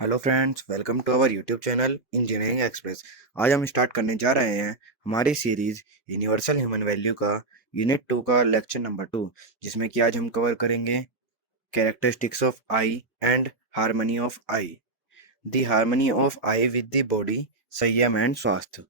Hello friends, welcome to our YouTube channel engineering express. आज हम start करने जा रहे हैं हमारी सीरीज यूनिवर्सल ह्यूमन वैल्यू का यूनिट 2 का लेक्चर नंबर 2, जिसमें कि आज हम कवर करेंगे characteristics of I and harmony of I. The harmony of I with the body, संयम एंड स्वास्थ्य।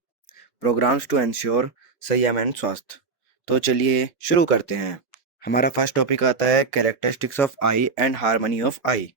प्रोग्राम्स टू एंश्योर संयम एंड स्वास्थ्य। तो चलिए शुरू करते हैं। हमारा फर्स्ट टॉपिक आता है characteristics of I and harmony of I.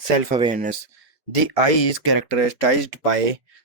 Self-awareness. The I is characterized by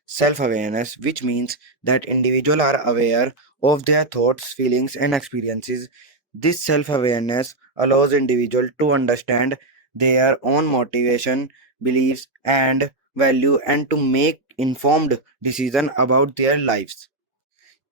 self-awareness, which means that individuals are aware of their thoughts, feelings, and experiences. This self-awareness allows individuals to understand their own motivation, beliefs, and value, and to make informed decision about their lives.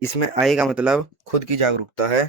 इसमें आई का मतलब खुद की जागरूकता है,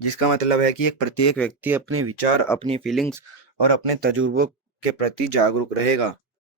जिसका मतलब है कि एक प्रत्येक व्यक्ति अपने विचार, अपनी फीलिंग्स और अपने तजुर्बों के प्रति जागरूक रहेगा।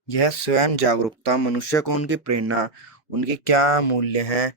यह स्वयं जागरूकता मनुष्य को उनकी प्रेरणा, उनके क्या मूल्य हैं,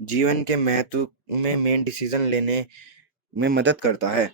जीवन के महत्व में मेन डिसीजन लेने में मदद करता है।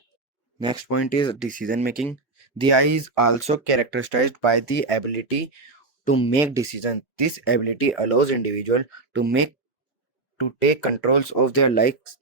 Next point is decision making. The I is also characterised by the ability to make decision. This ability allows individual to take controls of their lives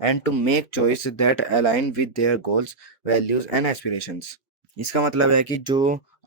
and to make choices that align with their goals, values and aspirations. इसका मतलब है कि जो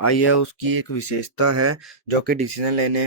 आई है उसकी एक विशेषता है जो कि डिसीजन लेने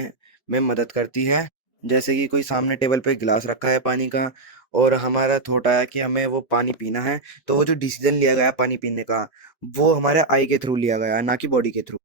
में मदद करती है। जैसे कि कोई सामने टेबल पे गिलास रखा है पानी का, और हमारा थॉट आया कि हमें वो पानी पीना है, तो वो जो डिसीजन लिया गया पानी पीने का, वो हमारे आई के थ्रू लिया गया, ना कि बॉडी के थ्रू।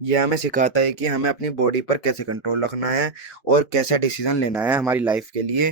ये हमें सिखाता है कि हमें अपनी बॉडी पर कैसे कंट्रोल रखना है और कैसा डिसीजन लेना है हमारी लाइफ के लिए,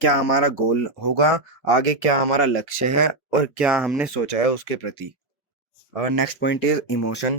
क्या हमारा गोल होगा आगे, क्या हमारा लक्ष्य है और क्या हमने सोचा है उसके प्रति। Our next point is emotion.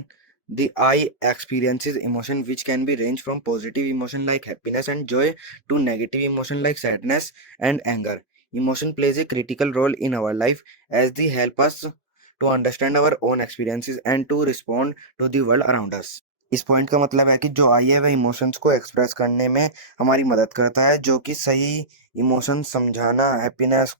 The I experiences emotion which can be range from positive emotion like happiness and joy to negative emotion like sadness and anger. Emotion plays a critical role in our life as they help us to understand our own experiences and to respond to the world around us. इस point का मतलब है कि जो आई है वह emotions को express करने में हमारी मदद करता है, जो कि सही इमोशन समझाना, हैप्पीनेस,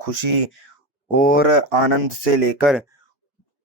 खुशी और आनंद से लेकर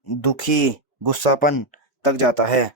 दुखी, गुस्सापन तक जाता है।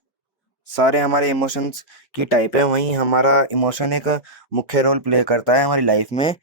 सारे हमारे इमोशंस की टाइप है, वहीं हमारा इमोशन एक मुख्य रोल प्ले करता है हमारी लाइफ में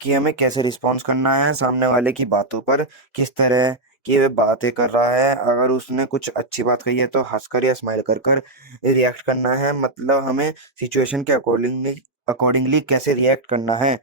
कि हमें कैसे रिस्पॉन्स करना है सामने वाले की बातों पर, किस तरह की वह बातें कर रहा है। अगर उसने कुछ अच्छी बात कही है तो हंसकर या स्माइल कर कर रिएक्ट करना है, मतलब हमें सिचुएशन के अकॉर्डिंगली अकॉर्डिंगली कैसे रिएक्ट करना है,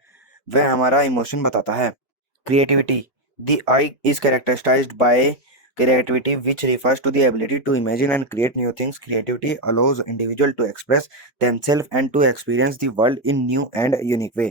वह हमारा इमोशन बताता है। Creativity. The I is characterized by creativity, which refers to the ability to imagine and create new things. Creativity allows individual to express themselves and to experience the world in new and unique way.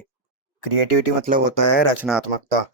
Creativity मतलब होता है रचनात्मकता।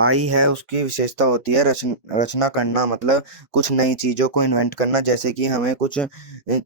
आई है उसकी विशेषता होती है रचना करना, मतलब कुछ नई चीजों को इन्वेंट करना। जैसे कि हमें कुछ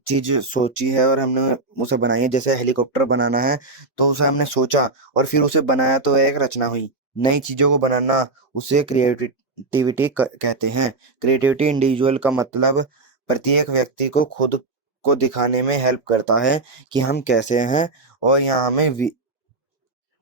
चीज सोची है और हमने उसे बनाई है, जैसे हेलीकॉप्टर बनाना है तो उसे हमने सोचा और फिर उसे बनाया, तो एक रचना हुई। नई चीजों को बनाना, उसे क्रिएटिविटी कहते हैं। क्रिएटिविटी इंडिविजुअल का मतलब प्रत्येक व्यक्ति को खुद को दिखाने में हेल्प करता है कि हम कैसे हैं, और यहाँ हमें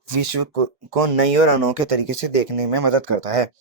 विश्व को नई और अनोखे तरीके से देखने में मदद करता है।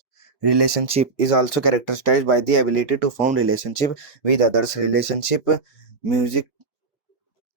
Relationship is also characterised by the ability to form relationship with others. Relationship music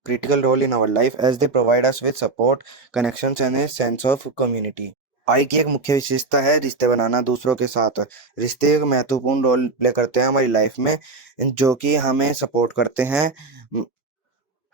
critical role in our life as they provide us with support, connections and a sense of community. आई की एक मुख्य विशेषता है रिश्ते बनाना दूसरों के साथ। रिश्ते एक महत्वपूर्ण रोल प्ले करते हैं हमारी लाइफ में, जो कि हमें सपोर्ट करते हैं,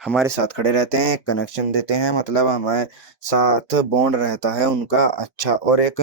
हमारे साथ खड़े रहते हैं, एक कनेक्शन देते हैं, मतलब हमारे साथ बॉन्ड रहता है उनका अच्छा, और एक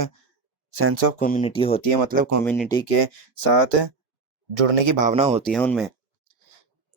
सेंस ऑफ कम्युनिटी होती है, मतलब कम्युनिटी के साथ जुड़ने की भावना होती है उनमें।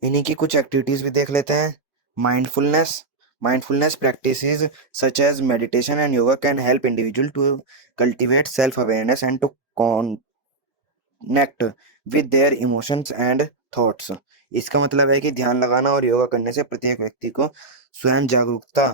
इन्हीं की कुछ एक्टिविटीज भी देख लेते हैं। Mindfulness mindfulness practices such as meditation and yoga can help individual to cultivate self awareness and to connect with their emotions and thoughts. इसका मतलब है कि ध्यान लगाना और योगा करने से प्रत्येक व्यक्ति को स्वयं जागरूकता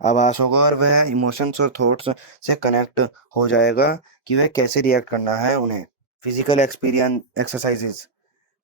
आभास होगा और वह इमोशंस और थॉट्स से कनेक्ट हो जाएगा कि वह कैसे रिएक्ट करना है उन्हें। Physical experience exercises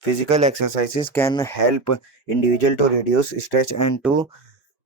Physical exercises can help individual to reduce stress and to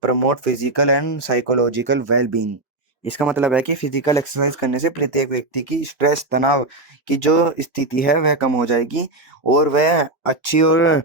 promote physical and psychological well-being. इसका मतलब है कि फिजिकल एक्सरसाइज करने से प्रत्येक व्यक्ति की स्ट्रेस, तनाव की जो स्थिति है वह कम हो जाएगी और वह अच्छी और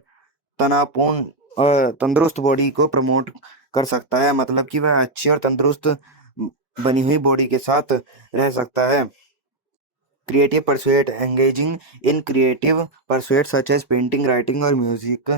तनावपूर्ण और तंदुरुस्त बॉडी को प्रमोट कर सकता है, मतलब कि वह अच्छी और तंदुरुस्त बनी हुई बॉडी के साथ रह सकता है। Creative pursuit engaging in creative pursuit such as painting, writing और music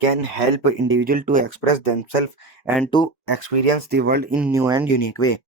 can help individual to express themselves and to experience the world in new and unique way.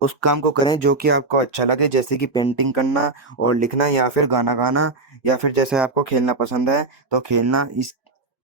उस काम को करें जो कि आपको अच्छा लगे, जैसे कि पेंटिंग करना और लिखना, या फिर गाना गाना, या फिर जैसे आपको खेलना पसंद है तो खेलना।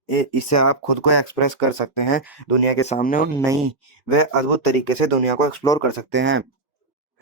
इससे आप खुद को एक्सप्रेस कर सकते हैं दुनिया के सामने, और नई व अद्भुत तरीके से दुनिया को एक्सप्लोर कर सकते हैं।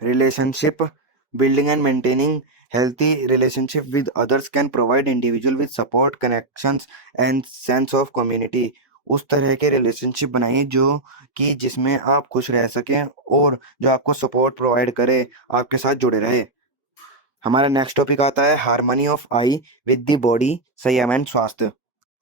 Relationship building and maintaining healthy relationship with others can provide individual with support, connections and sense of community। उस तरह के रिलेशनशिप बनाइए जो कि जिसमें आप खुश रह सकें और जो आपको सपोर्ट प्रोवाइड करे, आपके साथ जुड़े रहे। हमारा नेक्स्ट टॉपिक आता है harmony of I with the body, संयम एंड स्वास्थ्य।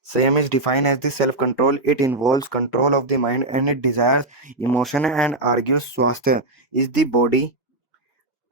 संयम is defined as the self-control. It involves control of the mind and it desires emotion and argues swasthya is the body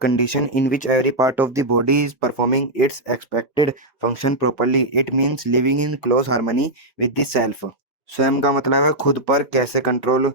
condition in which every part of the body is performing its expected function properly. It means living in close harmony with the self। स्वयं का मतलब है खुद पर कैसे control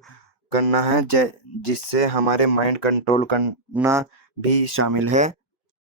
करना है, जिससे हमारे माइंड कंट्रोल करना भी शामिल है,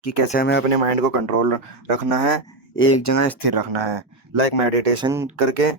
कि कैसे हमें अपने माइंड को कंट्रोल रखना है, एक जगह स्थिर रखना है, लाइक मेडिटेशन करके,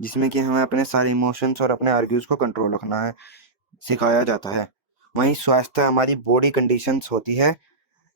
जिसमें कि हमें अपने सारे इमोशंस और अपने आर्ग्यूज को कंट्रोल रखना है, सिखाया जाता है। वहीं स्वास्थ्य हमारी बॉडी कंडीशंस होती है,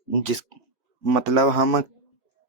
जिस मतलब हम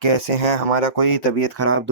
कैसे हैं, हमारा कोई तबीयत खराब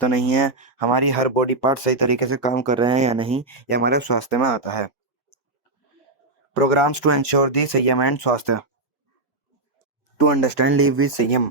तो नहीं है, हमारी हर बॉडी पार्ट सही तरीके से काम कर रहे हैं या नहीं, ये हमारे स्वास्थ्य में आता है। प्रोग्राम्स टू एंश्योर दी संयम एंड स्वास्थ्य। टू अंडरस्टैंड लिव विद संयम,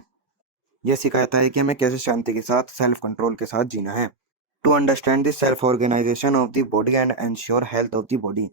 यह सिखाता है कि हमें कैसे शांति के साथ, सेल्फ कंट्रोल के साथ जीना है। To understand the self organisation of the body and ensure health of the body,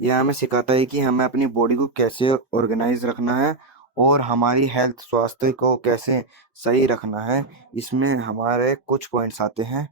यह हमें सिखाता है कि हमें अपनी बॉडी को कैसे ऑर्गेनाइज रखना है और हमारी हेल्थ, स्वास्थ्य को कैसे सही रखना है। इसमें हमारे कुछ पॉइंट्स आते हैं।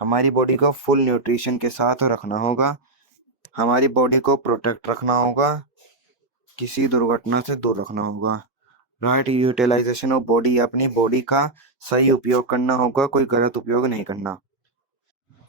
हमारी बॉडी को फुल न्यूट्रिशन के साथ रखना होगा, हमारी बॉडी को प्रोटेक्ट रखना होगा, किसी दुर्घटना से दूर रखना होगा। राइट यूटिलाइजेशन ऑफ बॉडी, अपनी बॉडी का सही उपयोग करना होगा, कोई गलत उपयोग नहीं करना।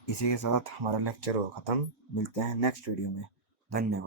इसी के साथ हमारा लेक्चर हो खत्म। मिलते हैं नेक्स्ट वीडियो में। धन्यवाद।